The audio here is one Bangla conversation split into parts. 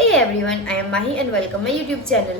Hey everyone, I am Mahi and welcome my YouTube channel.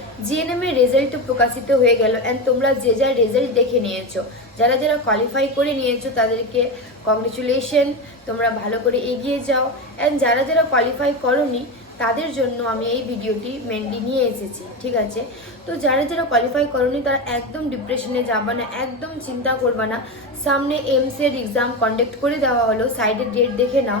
GNM এর রেজাল্ট তো প্রকাশিত হয়ে গেল এন্ড তোমরা যে যা রেজাল্ট দেখে নিয়েছো, যারা যারা কোয়ালিফাই করে নিয়েছো তাদেরকে কংগ্রেচুলেশন, তোমরা ভালো করে এগিয়ে যাও। এন্ড যারা যারা কোয়ালিফাই করোনি তাদের জন্য আমি এই ভিডিওটি মেনলি নিয়ে এসেছি, ঠিক আছে? তো যারা যারা কোয়ালিফাই করোনি তারা একদম ডিপ্রেশনে যাবা না, একদম চিন্তা করবা না। সামনে এমস এর এক্সাম কন্ডাক্ট করে দেওয়া হলো, সাইডে ডেট দেখে নাও,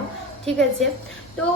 ঠিক আছে? তো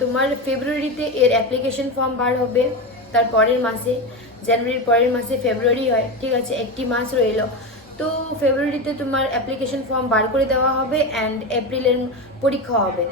তোমার ফেব্রুয়ারিতে এর অ্যাপ্লিকেশন ফর্ম বার হবে, তার পরের মাসে জানুয়ারির পরের মাসে ফেব্রুয়ারি হয়, ঠিক আছে? একটি মাস রইল। তো ফেব্রুয়ারিতে তোমার অ্যাপ্লিকেশন ফর্ম বার করে দেওয়া হবে অ্যান্ড এপ্রিলের পরীক্ষা হবে।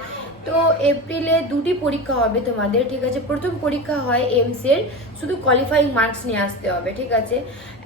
তো এপ্রিলে দুটি পরীক্ষা হবে তোমাদের, ঠিক আছে? প্রথম পরীক্ষা হয় এমসের, শুধু কোয়ালিফাইং মার্কস নিয়ে আসতে হবে, ঠিক আছে?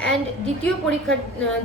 অ্যান্ড দ্বিতীয় পরীক্ষা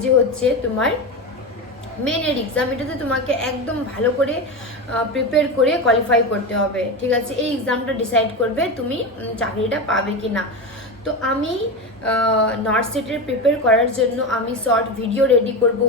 যে হচ্ছে তোমার মেনের এক্সাম, এটাতে তোমাকে একদম ভালো করে প্রিপেয়ার করে কোয়ালিফাই করতে হবে, ঠিক আছে? এই এক্সামটা ডিসাইড করবে তুমি চাকরিটা পাবে কি না। তো আমি নর্থ সেটের প্রিপেয়ার করার জন্য আমি শর্ট ভিডিও রেডি করব,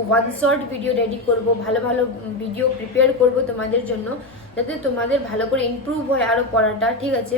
শর্ট ভিডিও রেডি করব, ভালো ভালো ভিডিও প্রিপেয়ার করব তোমাদের জন্য, যাতে তোমাদের ভালো করে ইমপ্রুভ হয় আরও পড়াটা, ঠিক আছে?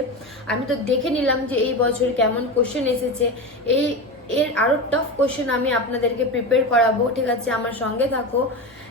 আমি তো দেখে নিলাম যে এই বছর কেমন কোশ্চেন এসেছে, এর আরও টাফ কোশ্চেন আমি আপনাদেরকে প্রিপেয়ার করাবো, ঠিক আছে? আমার সঙ্গে থাকো।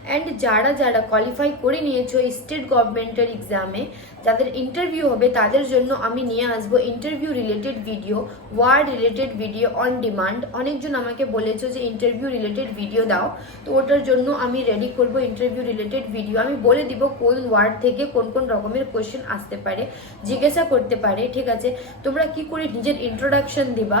অ্যান্ড যারা যারা কোয়ালিফাই করে নিয়েছো স্টেট গভর্নমেন্টের এক্সামে, যাদের ইন্টারভিউ হবে তাদের জন্য আমি নিয়ে আসবো interview related video, word related video on demand. অনেকজন আমাকে বলেছো যে ইন্টারভিউ রিলেটেড ভিডিও দাও, তো ওটার জন্য আমি রেডি করব ইন্টারভিউ রিলেটেড ভিডিও। আমি বলে দিব কোন ওয়ার্ড থেকে কোন কোন রকমের কোশ্চেন আসতে পারে, জিজ্ঞাসা করতে পারে, ঠিক আছে? তোমরা কি করে নিজের ইন্ট্রোডাকশন দিবা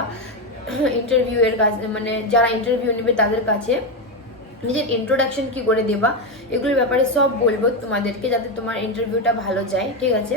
ইন্টারভিউ এর কাছে, মানে যারা ইন্টারভিউ নেবে তাদের কাছে নিজের ইন্ট্রোডাকশন কি করে দেবা, এগুলোর ব্যাপারে সব বলবো তোমাদেরকে, যাতে তোমার ইন্টারভিউটা ভালো যায়, ঠিক আছে?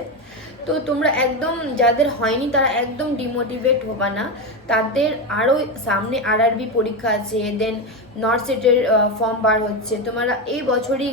তো তোমরা একদম, যাদের হয়নি তারা একদম ডিমোটিভেট হবা না। তাদের আরও সামনে আরআরবি পরীক্ষা আছে, দেন নর্থ সেটের ফর্ম বার হচ্ছে, তোমরা এই বছরই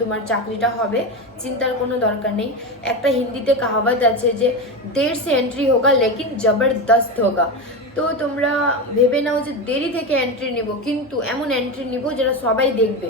তোমার চাকরিটা হবে, চিন্তার কোনো দরকার নেই। একটা হিন্দিতে কাহাবত আছে যে দের সে এন্ট্রি হোগা লেকিন জবরদস্ত হোগা। তো তোমরা ভেবে নাও যে দেরি থেকে এন্ট্রি নিব, কিন্তু এমন এন্ট্রি নিব যেটা সবাই দেখবে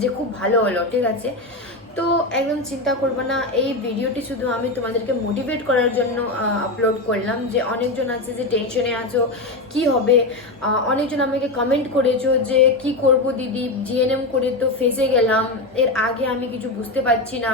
যে খুব ভালো হলো, ঠিক আছে? তো একদম চিন্তা করবে না। এই ভিডিওটি শুধু আমি তোমাদেরকে মোটিভেট করার জন্য আপলোড করলাম, যে অনেকজন আছে যে টেনশনে আছো কি হবে। অনেকজন আমাকে কমেন্ট করেছো যে কি করব দিদি, জিএনএম করে তো ফেসে গেলাম, এর আগে আমি কিছু বুঝতে পারছি না,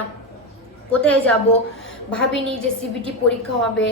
কোথায় যাব, ভাবিনি যে সিবিটি পরীক্ষা হবে।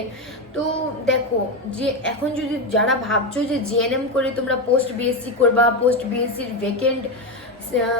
তো দেখো, যে এখন যদি যারা ভাবছো যে জিএনএম করে তোমরা পোস্ট বিএসসি করবা, পোস্ট বিএসসির ভ্যাকেন্ট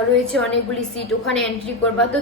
রয়েছে অনেকগুলি সিট, ওখানে এন্ট্রি করবা, তো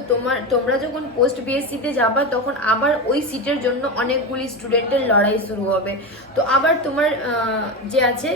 তোমরা যখন পোস্ট বিএসসিতে যাবা তখন আবার ওই সিটের জন্য অনেকগুলি স্টুডেন্টের লড়াই শুরু হবে। তো আবার তোমার যে আছে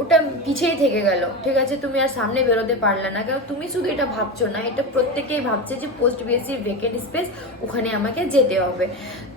ওটা পিছিয়ে থেকে গেল, ঠিক আছে? তুমি আর সামনে বেরোতে পারলে না, কারণ তুমি শুধু এটা ভাবছো না, এটা প্রত্যেকেই ভাবছে যে পোস্ট বিএসসির ভ্যাকেন্ট স্পেস, ওখানে আমাকে যেতে হবে।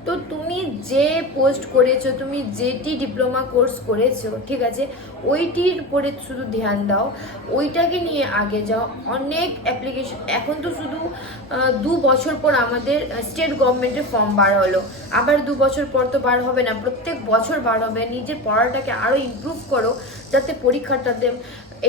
তো তুমি যে পোস্ট করেছো, তুমি যেটি ডিপ্লোমা কোর্স করেছো, ঠিক আছে, ওইটির উপরে শুধু ধ্যান দাও, ওইটাকে নিয়ে আগে যাও। অনেক অ্যাপ্লিকেশন এখন তো শুধু 2 বছর পর আমাদের স্টেট গভর্নমেন্টের ফর্ম বার হলো, আবার 2 বছর পর তো বার হবে না, প্রত্যেক বছর বার হবে। নিজের পড়াটাকে আরও ইমপ্রুভ করো, যাতে পরীক্ষাটাতে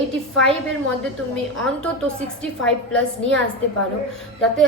85-এর মধ্যে তুমি অন্তত 65+ নিয়ে আসতে পারো, যাতে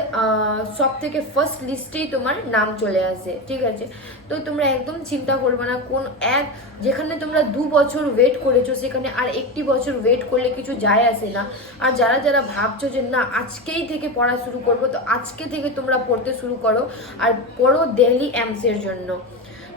সব থেকে ফার্স্ট লিস্টেই তোমার নাম চলে আসে, ঠিক আছে? তো তোমরা একদম চিন্তা করবে না, যেখানে তোমরা 2 বছর ওয়েট করেছো সেখানে আর 1 বছর ওয়েট করলে কিছু যায় আসে না। আর যারা যারা ভাবছো যে না আজকেই থেকে পড়া শুরু করবো, তো আজকে থেকে তোমরা পড়তে শুরু করো, আর পড়ো দিল্লি এমসের জন্য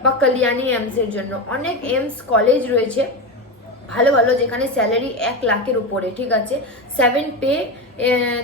বা কল্যাণী এমসের জন্য। অনেক এমস কলেজ রয়েছে ভালো ভালো, যেখানে স্যালারি 1 লাখের উপরে, ঠিক আছে? 7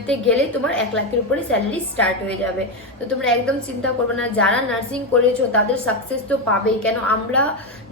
তে গেলে তোমার 1 লাখের উপরে স্যালারি স্টার্ট হয়ে যাবে। তো তোমরা একদম চিন্তা করবে না। যারা নার্সিং করেছো তাদের সাকসেস তো পাবেই, কেন আমরা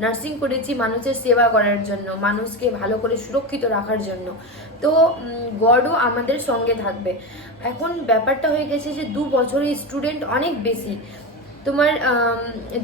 নার্সিং করেছি মানুষের সেবা করার জন্য, মানুষকে ভালো করে সুরক্ষিত রাখার জন্য। তো গডও আমাদের সঙ্গে থাকবে। এখন ব্যাপারটা হয়ে গেছে যে 2 বছরের স্টুডেন্ট অনেক বেশি, তোমার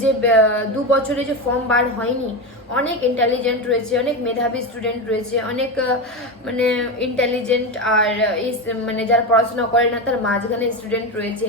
যে 2 বছরে যে ফর্ম বার হয়নি, অনেক ইন্টেলিজেন্ট রয়েছে, অনেক মেধাবী স্টুডেন্ট রয়েছে, অনেক মানে ইন্টেলিজেন্ট আর মানে যারা পড়াশোনা করে না তার মাঝখানে স্টুডেন্ট রয়েছে।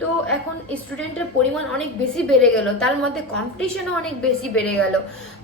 তো এখন স্টুডেন্টের পরিমাণ অনেক বেশি বেড়ে গেল, তার মধ্যে কম্পিটিশনও অনেক বেশি বেড়ে গেল।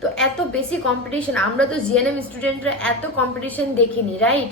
তো এত বেশি কম্পিটিশন, আমরা তো জিএনএম স্টুডেন্টরা এত কম্পিটিশন দেখিনি, রাইট?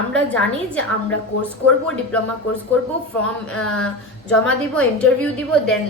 আমরা জানি যে আমরা কোর্স করব, ডিপ্লোমা কোর্স করব, ফর্ম জমা দিব, ইন্টারভিউ দিব, দেন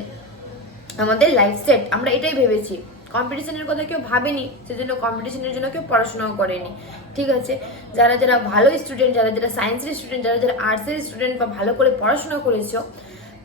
আমাদের লাইফ সেট, আমরা এটাই ভেবেছি। কম্পিটিশনের কথা কেউ ভাবেনি, সেজন্য কম্পিটিশনের জন্য কেউ পড়াশোনাও করেনি। ঠিক আছে, যারা যারা ভালো স্টুডেন্ট, যারা যারা সায়েন্সের স্টুডেন্ট, যারা যারা আর্টসের স্টুডেন্ট বা ভালো করে পড়াশোনা করেছো,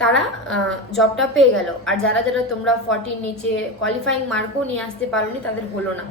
তারা জবটা পেয়ে গেল। আর যারা যারা তোমরা 40 নিচে কোয়ালিফাইং মার্কও নিয়ে আসতে পারোনি, তাদের হলো না।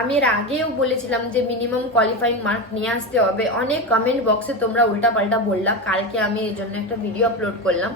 আমি এর আগেও বলেছিলাম যে মিনিমাম কোয়ালিফাইং মার্ক নিয়ে আসতে হবে। অনেক কমেন্ট বক্সে তোমরা উল্টাপাল্টা বললা। কালকে আমি এর জন্য একটা ভিডিও আপলোড করলাম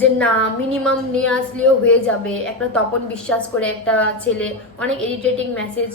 যে না, মিনিমাম নিয়ে আসলেও হয়ে যাবে। একটা তপন বিশ্বাস করে একটা ছেলে, অনেক ইরিটেটিং মেসেজ।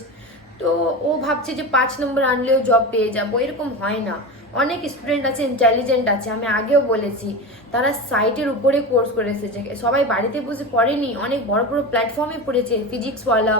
তো ও ভাবছে যে 5 নম্বর আনলেও জব পেয়ে যাবো, এরকম হয় না। অনেক স্টুডেন্ট আছে, ইন্টেলিজেন্ট আছে, আমি আগেও বলেছি, তারা সাইটের উপরে কোর্স করে এসেছে। সবাই বাড়িতে বসে পড়েনি, অনেক বড় বড় প্ল্যাটফর্মে পড়েছে। ফিজিক্সওয়ালা,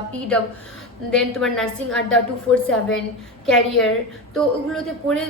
দেন তোমার নার্সিং আড্ডা, 247, ক্যারিয়ার, তো ওগুলোতে পড়ে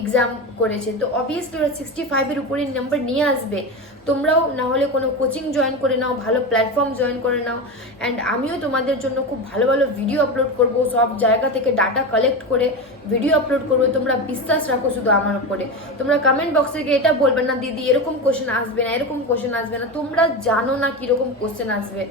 এক্সাম করেছে। তো অবভিয়াসলি ওরা 65-এর উপরে নাম্বার নিয়ে আসবে। তোমরাও না হলে কোনো কোচিং জয়েন করে নাও, ভালো প্ল্যাটফর্ম জয়েন করে নাও। অ্যান্ড আমিও তোমাদের জন্য খুব ভালো ভালো ভিডিও আপলোড করব, সব জায়গা থেকে ডাটা কালেক্ট করে ভিডিও আপলোড করবো। তোমরা বিশ্বাস রাখো শুধু আমার উপরে। তোমরা কমেন্ট বক্সে গিয়ে এটা বলবে না দিদি এরকম কোশ্চেন আসবে না, এরকম কোশ্চেন আসবে না। তোমরা জানো না কিরকম কোশ্চেন আসবে,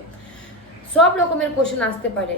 সব রকমের কোশ্চেন আসতে পারে।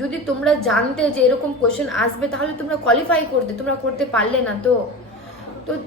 যদি তোমরা জানতে যে এরকম কোশ্চেন আসবে, তাহলে তোমরা কোয়ালিফাই করতে, তোমরা করতে পারলে না। তো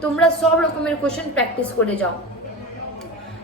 তোমরা সব রকমের কোশ্চেন প্র্যাকটিস করে যাও।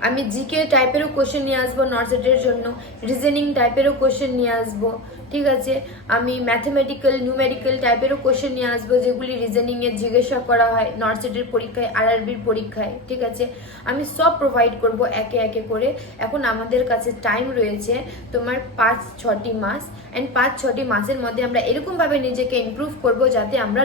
আমি জিকে টাইপেরও কোশ্চেন নিয়ে আসবো নর্সেটের জন্য, রিজনিং টাইপেরও কোশ্চেন নিয়ে আসবো। ঠিক আছে, আমি ম্যাথমেটিক্যাল, নিউমেরিক্যাল টাইপেরও কোশ্চেন নিয়ে আসবো, যেগুলি রিজনিংয়ে জিজ্ঞাসা করা হয় নর্সেটের পরীক্ষায়, আরআরবির পরীক্ষায়। ঠিক আছে, আমি সব প্রোভাইড করব একে একে করে। এখন আমাদের কাছে টাইম রয়েছে তোমার 5-6টি মাস। অ্যান্ড 5-6টি মাসের মধ্যে আমরা এরকমভাবে নিজেকে ইমপ্রুভ করব যাতে আমরা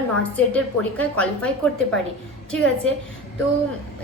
নর্সেটের পরীক্ষায় কোয়ালিফাই করতে পারি। ঠিক আছে, তো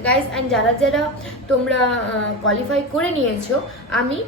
গাইজ, অ্যান্ড যারা যারা তোমরা কোয়ালিফাই করে নিয়েছো, আমি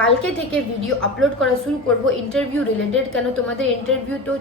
কালকে থেকে ভিডিও আপলোড করা শুরু করব ইন্টারভিউ রিলেটেড। কেন, তোমাদের ইন্টারভিউ তো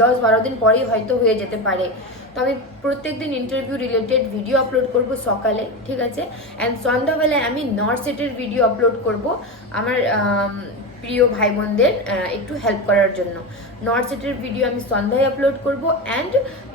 10-12 দিন পরেই হয়তো হয়ে যেতে পারে। তো আমি প্রত্যেকদিন ইন্টারভিউ রিলেটেড ভিডিও আপলোড করব সকালে। ঠিক আছে, অ্যান্ড সন্ধ্যাবেলায় আমি নর্সেটের ভিডিও আপলোড করব আমার প্রিয় ভাই বোনদের একটু হেল্প করার জন্য। নর্সেটের ভিডিও আমি সন্ধ্যায় আপলোড করব, অ্যান্ড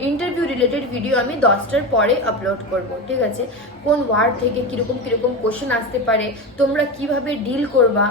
ইন্টারভিউ রিলেটেড ভিডিও আমি 10টার পরে আপলোড করব। ঠিক আছে, কোন ওয়ার্ড থেকে কীরকম কীরকম কোশ্চেন আসতে পারে, তোমরা কিভাবে ডিল করবা।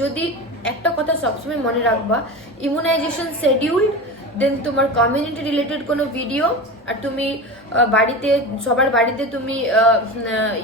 যদি একটা কথা সবসময় মনে রাখবা, ইমিউনাইজেশন শিডিউল্ড, দেন তোমার কমিউনিটি রিলেটেড কোনো ভিডিও, আর তুমি বাড়িতে, সবার বাড়িতে তুমি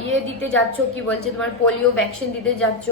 ইয়ে দিতে যাচ্ছ, কি বলছে, তোমার পোলিও ভ্যাকসিন দিতে যাচ্ছ,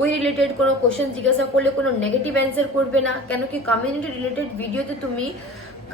ওই রিলেটেড কোনো কোশ্চেন জিজ্ঞাসা করলে কোনো নেগেটিভ অ্যান্সার করবে না। কেন কি, কমিউনিটি রিলেটেড ভিডিওতে তুমি,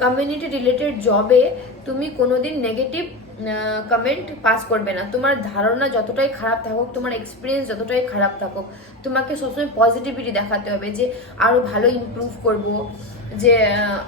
কমিউনিটি রিলেটেড জবে তুমি কোনোদিন নেগেটিভ কমেন্ট পাস করবে না। তোমার ধারণা যতটাই খারাপ থাকুক, তোমার এক্সপিরিয়েন্স যতটাই খারাপ থাকুক, তোমাকে সবসময় পজিটিভিটি দেখাতে হবে যে আরও ভালো ইমপ্রুভ করব, যে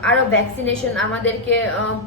আরও ভ্যাকসিনেশন আমাদেরকে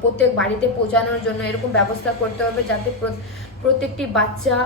প্রত্যেক বাড়িতে পৌঁছানোর জন্য এরকম ব্যবস্থা করতে হবে যাতে প্রত্যেকটি বাচ্চা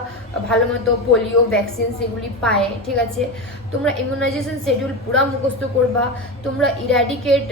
ভালো মতো পোলিও ভ্যাকসিন সেগুলি পায়। ঠিক আছে, তোমরা ইমিউনাইজেশন শিডিউল পুরো মুখস্থ করবা। তোমরা ইরাডিকেট,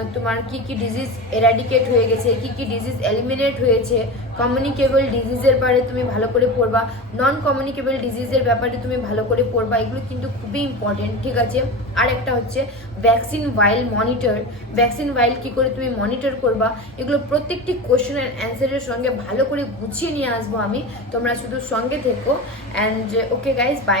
তোমার কি কি ডিজিজ এরাডিকেট হয়ে গেছে, কি কি ডিজিজ এলিমিনেট হয়েছে, কমিউনিকেবল ডিজিজের ব্যাপারে তুমি ভালো করে পড়বা, নন কমিউনিকেবল ডিজিজের ব্যাপারে তুমি ভালো করে পড়বা। এগুলো কিন্তু খুবই ইম্পর্টেন্ট। ঠিক আছে, আর একটা হচ্ছে ভ্যাকসিন ভাইল মনিটর, ভ্যাকসিন ভাইল কি করে তুমি মনিটর করবা, এগুলো প্রত্যেকটি কোশ্চেনের অ্যান্সারের সঙ্গে ভালো করে গুছিয়ে নিয়ে আসবো আমি। তোমরা শুধু সঙ্গে থেকো। And okay guys, bye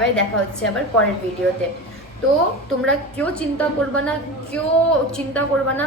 bye, দেখা হচ্ছে আবার পরের ভিডিওতে। তো তোমরা কেউ চিন্তা করবা না,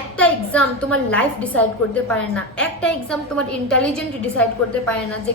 একটা এক্সাম তোমার লাইফ ডিসাইড করতে পারে না, একটা এক্সাম তোমার ইন্টেলিজেন্ট ডিসাইড করতে পারে না যে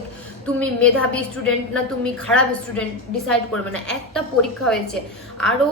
তুমি মেধাবী স্টুডেন্ট না তুমি খারাপ স্টুডেন্ট, ডিসাইড করবে না। একটা পরীক্ষা হয়েছে, আরও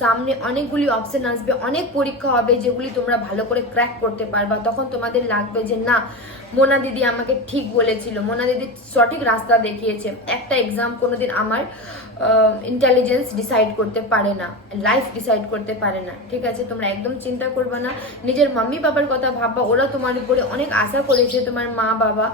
সামনে অনেকগুলি অপশন আসবে, অনেক পরীক্ষা হবে যেগুলি তোমরা ভালো করে ক্র্যাক করতে পারবা। তখন তোমাদের লাগবে যে না, মোনা দিদি আমাকে ঠিক বলেছিল, মোনা দিদি সঠিক রাস্তা দেখিয়েছে। একটা এক্সাম কোনোদিন আমার ইন্টেলিজেন্স ডিসাইড করতে পারে না, লাইফ ডিসাইড করতে পারে না। ঠিক আছে, তোমরা একদম চিন্তা করবে না, নিজের মাম্মি বাবার কথা ভাববা। ওরা তোমার উপরে অনেক আশা করেছে, তোমার মা বাবা,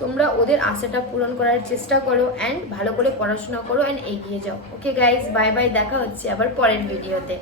তোমরা ওদের আশাটা পূরণ করার চেষ্টা করো, অ্যান্ড ভালো করে পড়াশোনা করো, অ্যান্ড এগিয়ে যাও। ওকে গাইজ, বাই বাই, দেখা হচ্ছে আবার পরের ভিডিওতে।